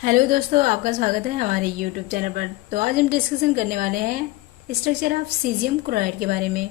Hello दोस्तों, आपका स्वागत है हमारे यूट्यूब चैनल पर। तो आज हम डिस्कशन करने वाले हैं स्ट्रक्चर ऑफ सीजियम क्लोराइड के बारे में।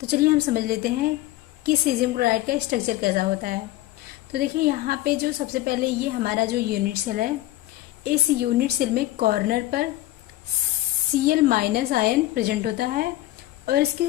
तो चलिए हम समझ लेते हैं कि सीजियम क्लोराइड का स्ट्रक्चर कैसा होता है। तो देखिए यहाँ पे जो सबसे पहले ये हमारा जो यूनिट सेल है, इस यूनिट सेल में कॉर्नर पर Cl- आयन प्रेजेंट होता है और इसके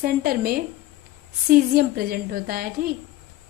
सेंटर में सीजियम प्रेजेंट होता है। ठीक,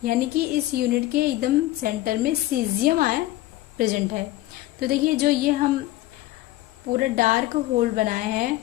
यानी कि इस यूनिट के एकदम सेंटर में सीजियम आयन प्रेजेंट है। तो देखिए जो ये हम पूरा डार्क होल बनाए हैं,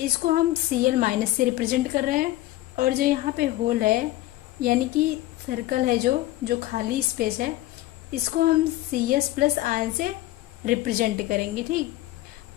इसको हम Cl- से रिप्रेजेंट कर रहे हैं। और जो यहाँ पे होल है, यानी कि सर्कल है, जो खाली स्पेस है, इसको हम Cs+ आयन से रिप्रेजेंट करेंगे। ठीक,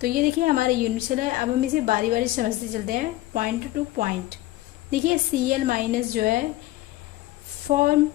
तो ये देखिए हमारा यूनिट सेल है। अब हम इसे बारी बारी समझते चलते हैं पॉइंट टू पॉइंट। देखिए Cl- जो है form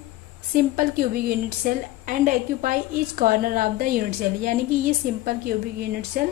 simple cubic unit cell and occupy each corner of the unit cell, यानी कि ये सिंपल क्यूबिक यूनिट सेल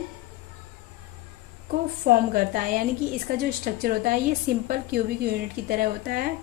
को फॉर्म करता है। यानी कि इसका जो स्ट्रक्चर होता है ये सिंपल क्यूबिक यूनिट की तरह होता है।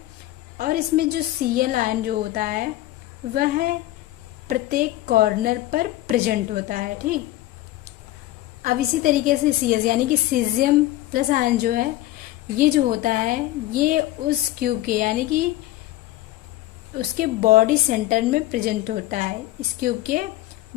और इसमें जो Cl आयन जो होता है वह प्रत्येक कॉर्नर पर प्रेजेंट होता है। ठीक, अब इसी तरीके से Cs यानी कि सीजियम+ आयन जो है, ये जो होता है ये उस क्यूब के यानी कि उसके बॉडी सेंटर में प्रेजेंट होता है। इस क्यूब के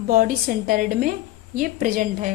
बॉडी सेंटर्ड में ये प्रेजेंट है,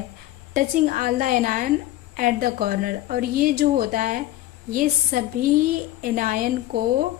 touching all the anion at the corner. और ये जो होता है ये सभी एनायन को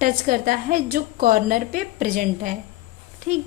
टच करता है जो कॉर्नर पे प्रेजेंट है। ठीक,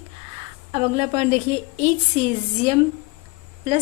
अब अगला पॉइंट देखिए, each caesium+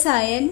ion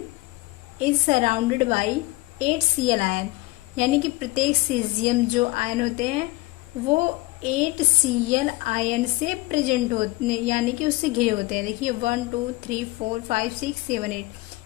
is surrounded by 8 Cl ion, यानी कि प्रत्येक सीजियम जो आयन होते हैं वो 8 Cl आयन से प्रेजेंट होते, यानी कि उससे घिरे होते हैं। देखिए 1 2 3 4 5 6 7 8,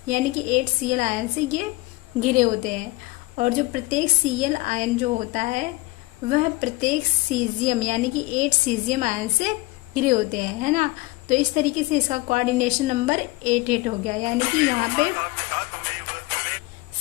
यानी कि 8 Cl आयन से ये घिरे होते हैं। और जो प्रत्येक Cl आयन जो होता है वह प्रत्येक सीजियम यानी कि 8 सीजियम आयन से घिरे होते हैं, है ना। तो इस तरीके से इसका कोऑर्डिनेशन नंबर 8 हो गया। यानी कि यहाँ पे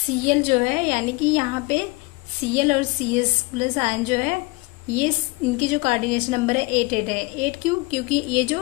Cl जो है, यानी कि यहाँ पे Cl और Cs+ आयन जो है, ये इनकी जो कोऑर्डिनेशन नंबर है 8 है। 8 क्यों? क्योंकि ये जो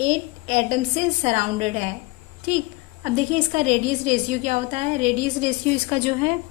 8 एटम से सराउंडेड है। ठीक, अब देखिए इसका रेडियस रेशियो क्या होता है। रेडियस रेशियो इसका जो है,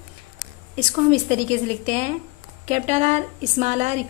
इसको हम इस तरीके से लिखते हैं, R small r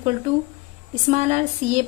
small r Ca+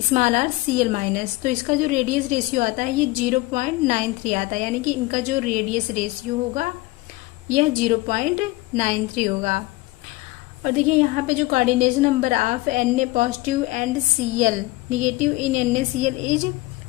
small r Cl-। तो इसका जो रेडियस रेशियो आता है ये 0.93 आता है, यानी कि इनका जो रेडियस रेशियो होगा यह 0.93 होगा। और देखिए यहाँ पे जो coordination number of Na positive and Cl negative in NaCl is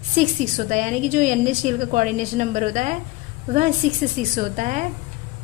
6 होता है, यानी कि जो NaCl का कोऑर्डिनेशन नंबर होता है वह 6 होता है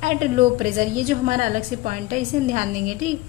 एट लो प्रेशर। ये जो हमारा अलग से पॉइंट है इसे हम ध्यान देंगे। ठीक,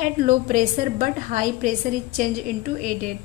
at low pressure but high pressure is change into 8।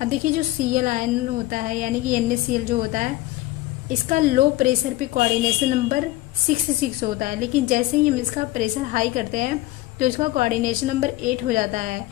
अब देखिए जो Cl आयन होता है यानी कि NaCl जो होता है, इसका लो प्रेशर पे कोऑर्डिनेशन नंबर 6 होता है, लेकिन जैसे ही हम इसका प्रेशर हाई करते हैं तो इसका कोऑर्डिनेशन नंबर 8 हो जाता है।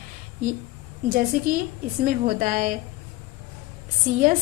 जैसे कि इसमें होता है Cs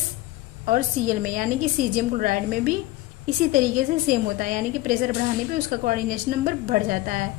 और Cl में, यानी कि सीजियम क्लोराइड में भी इसी तरीके से सेम होता है, यानी कि प्रेशर बढ़ाने पे उसका कोऑर्डिनेशन नंबर बढ़ जाता है।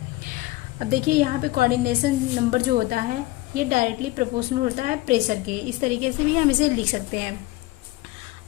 अब देखिए यहाँ पे कोऑर्डिनेशन नंबर जो होता है ये डायरेक्टली प्रोपोर्शनल होता है प्रेशर के। इस तरीके से भी हम इसे लिख सकते हैं।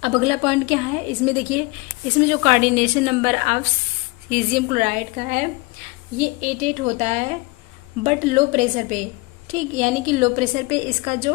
अब अगला पॉइंट क्या है, इसमें देखिए इसमें जो coordination number of caesium chloride का है ये 8 होता है बट लो प्रेशर पे। ठीक, यानी कि लो प्रेशर पे इसका जो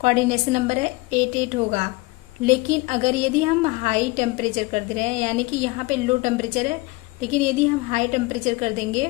कोऑर्डिनेशन नंबर है 8 होगा। लेकिन अगर यदि हम हाई टेम्परेचर कर दे रहे हैं, यानी कि यहाँ पे लो टेम्परेचर है लेकिन यदि हम हाई टेम्परेचर कर देंगे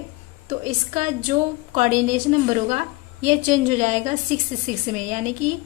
तो इसका जो कोऑर्डिनेशन नंबर होगा यह चेंज हो जाएगा 6 में, यानी कि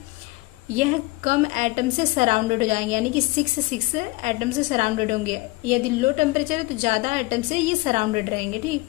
यह कम एटम से सराउंडेड हो जाएंगे, यानी कि 6 एटम से सराउंडेड होंगे। यदि लो टेम्परेचर है तो ज़्यादा एटम से ये सराउंडेड रहेंगे। ठीक,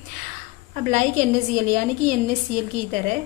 अब लाइक NaCl यानी कि NaCl की तरह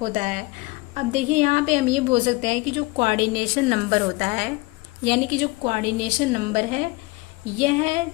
होता है। अब देखिए यहाँ पे हम ये बोल सकते हैं कि जो कोऑर्डिनेशन नंबर होता है, यानी कि जो कोऑर्डिनेशन नंबर है यह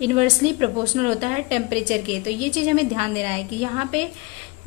इन्वर्सली प्रोपोर्शनल होता है टेम्परेचर के। तो ये चीज़ हमें ध्यान देना है कि यहाँ पे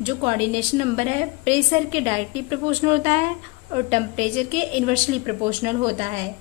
जो कोऑर्डिनेशन नंबर है प्रेशर के डायरेक्टली प्रोपोर्शनल होता है और टेम्परेचर के इन्वर्सली प्रोपोर्शनल होता है,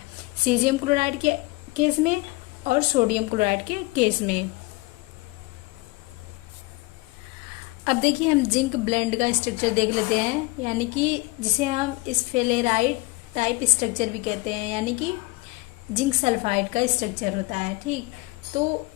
सीजियम क्लोराइड के केस में और सोडियम क्लोराइड के केस में। अब देखिए हम जिंक ब्लेंड का स्ट्रक्चर देख लेते हैं, यानी कि जिसे हम स्फेलेराइट टाइप स्ट्रक्चर भी कहते हैं, यानी कि जिंक सल्फाइड का स्ट्रक्चर होता है। ठीक, तो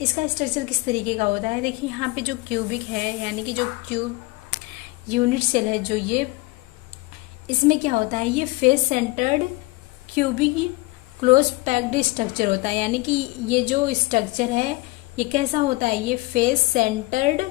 इसका स्ट्रक्चर किस तरीके का होता है, देखिए यहाँ पे जो क्यूबिक है यानी कि जो क्यूब यूनिट सेल है, जो ये इसमें क्या होता है, ये face centred cubic close packed structure होता है। यानी कि ये जो स्ट्रक्चर है ये कैसा होता है, ये face centred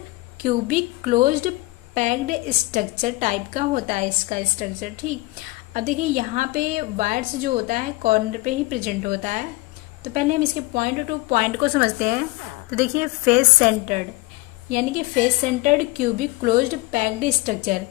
cubic closed packed structure type का होता है इसका स्ट्रक्चर। ठीक, अब देखिए यहाँ पे वायर्स जो होता है कॉर्नर पे ही प्रेजेंट होता है। तो पहले हम इसके पॉइंट टू पॉइंट को समझते हैं। तो देखिए फेस सेंटर्ड यानी कि face centred cubic closed packed structure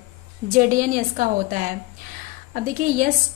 ZnS का होता है। अब देखिए यस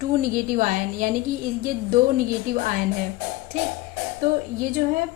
2 निगेटिव आयन यानी कि ये 2 निगेटिव आयन है। ठीक, तो ये जो है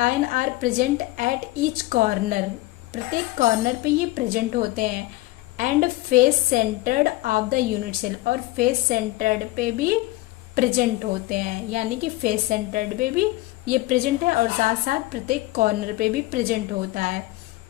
ion are present at each corner, प्रत्येक कॉर्नर पे ये प्रेजेंट होते हैं। And face centred of the unit cell, और फेस सेंटर्ड पे भी प्रेजेंट होते हैं, यानी कि फेस सेंटर्ड पे भी ये प्रेजेंट है और साथ साथ प्रत्येक कॉर्नर पे भी प्रेजेंट होता है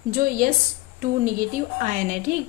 जो S2 निगेटिव आयन है। ठीक,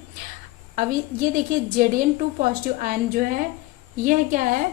अभी ये देखिए Zn2 पॉजिटिव आयन जो है यह क्या है,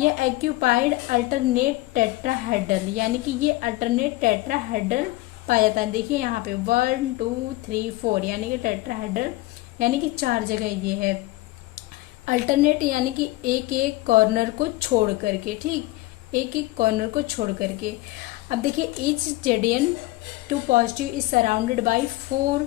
ये एक्यूपाइड अल्टरनेट टेट्राहेड्रल, यानी कि ये अल्टरनेट टेट्राहेड्रल पाया जाता है। देखिए यहाँ पे 1 2 3 4 यानी कि टेट्राहेड्रल यानी कि 4 जगह ये है। अल्टरनेट यानी कि एक एक कॉर्नर को छोड़ करके, ठीक, एक एक कॉर्नर को छोड़ करके। अब देखिए each Zn2 positive is surrounded by 4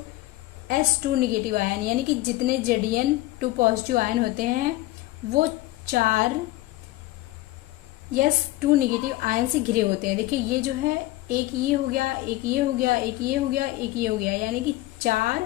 S2 negative ion, यानी कि जितने Zn2 पॉजिटिव आयन होते हैं वो 4 S2 निगेटिव आयन से घिरे होते हैं। देखिए ये जो है एक ये हो गया, एक ये हो गया, एक ये हो गया, एक ये हो गया, यानी कि 4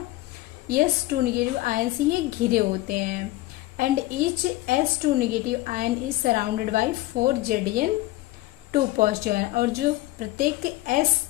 S2 निगेटिव आयन से ये घिरे होते हैं। And each S2 negative ion is surrounded by 4 Zn2 positive ion, और जो प्रत्येक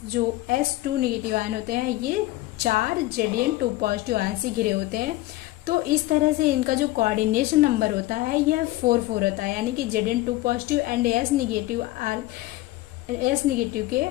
जो S2 निगेटिव आयन होते हैं ये 4 Zn2 पॉजिटिव आयन से घिरे होते हैं। तो इस तरह से इनका जो कोऑर्डिनेशन नंबर होता है यह 4 होता है, यानी कि Zn2 positive and S negative के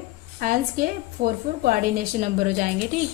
आयंस के 4 कोऑर्डिनेशन नंबर हो जाएंगे। ठीक,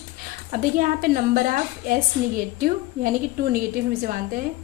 अब देखिए यहाँ पे नंबर ऑफ S निगेटिव यानी कि 2 निगेटिव हम इसे मानते हैं,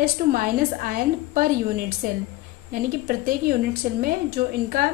S2 minus ion per unit cell, यानी कि प्रत्येक यूनिट सेल में जो इनका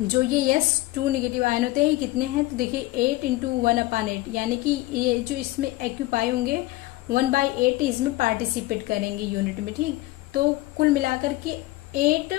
जो ये S2 निगेटिव आयन होते हैं ये कितने हैं, तो देखिए 8 × 1/8, यानी कि ये जो इसमें एक्यूपाई होंगे 1/8 इसमें पार्टिसिपेट करेंगे यूनिट में। ठीक, तो कुल मिलाकर के 8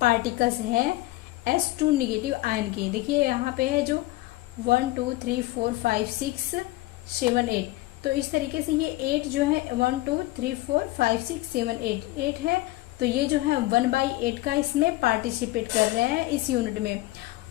पार्टिकल्स हैं S2 निगेटिव आयन के। देखिए यहाँ पे है जो 1 2 3 4 5 6 7 8, तो इस तरीके से ये 8 जो है 1 2 3 4 5 6 7 8 है, तो ये जो है 1/8 का इसमें पार्टिसिपेट कर रहे हैं इस यूनिट में।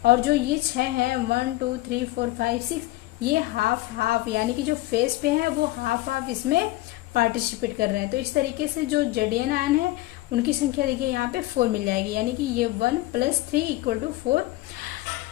और जो ये 6 है 1 2 3 4 5 6 ये हाफ यानी कि जो फेस पे है वो हाफ इसमें पार्टिसिपेट कर रहे हैं। तो इस तरीके से जो Zn आयन है उनकी संख्या देखिए यहाँ पे 4 मिल जाएगी, यानी कि ये 1 + 3 = 4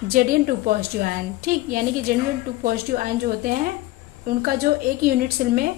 Zn2 पॉजिटिव आयन। ठीक, यानी कि Zn2 पॉजिटिव आयन जो होते हैं उनका जो एक यूनिट सेल में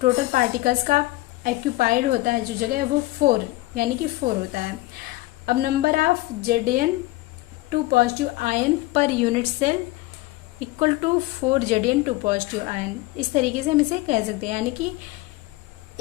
टोटल पार्टिकल्स का एक्यूपाइड होता है जो जगह है वो 4 यानी कि 4 होता है। अब number of Zn2 positive ion per unit cell equal to 4 Zn2 positive ion, इस तरीके से हम इसे कह सकते हैं, यानी कि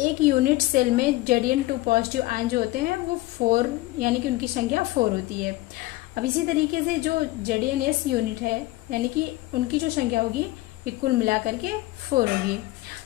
एक यूनिट सेल में Zn2 पॉजिटिव आयन जो होते हैं वो 4 यानी कि उनकी संख्या 4 होती है। अब इसी तरीके से जो Zns यूनिट है यानी कि उनकी जो संख्या होगी ये कुल मिलाकर के 4 होगी।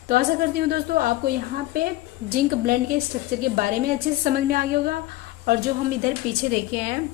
तो आशा करती हूँ दोस्तों आपको यहाँ पे जिंक ब्लेंड के स्ट्रक्चर के बारे में अच्छे से समझ में आ गया होगा, और जो हम इधर पीछे देखे हैं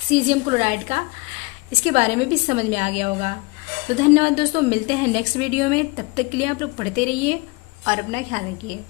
सीजियम क्लोराइड का, इसके बारे में भी समझ में आ गया होगा। तो धन्यवाद दोस्तों, मिलते हैं नेक्स्ट वीडियो में, तब तक के लिए आप लोग पढ़ते रहिए और अपना ख्याल रखिए।